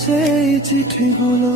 সেই চিঠিগুলো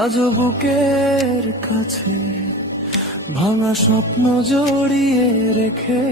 আজও বুকের কাছে, ভাঙা স্বপ্ন জড়িয়ে রেখে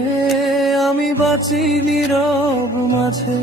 আমি বাঁচি নীরব মাঝে।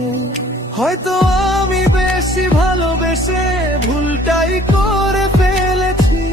হয়তো আমি বেশি ভালোবেসে ভুলটাই করে ফেলেছি,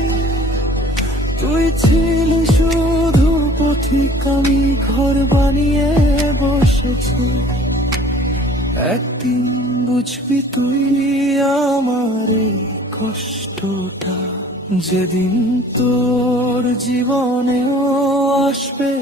তুই ছিলি শুধু পথিক, আমি ঘর বানিয়ে বসেছি। একদিন বুঝবি তুই আমার এই কষ্টটা, যেদিন তোর জীবনেও আসবে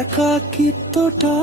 একাকিত্বটা।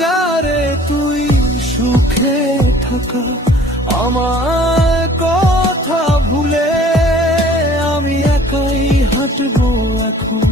যারে তুই সুখে থাকা আমার কথা ভুলে, আমি একাই হাঁটবো এখন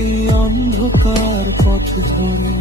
এই অন্ধকার পথ ধরে।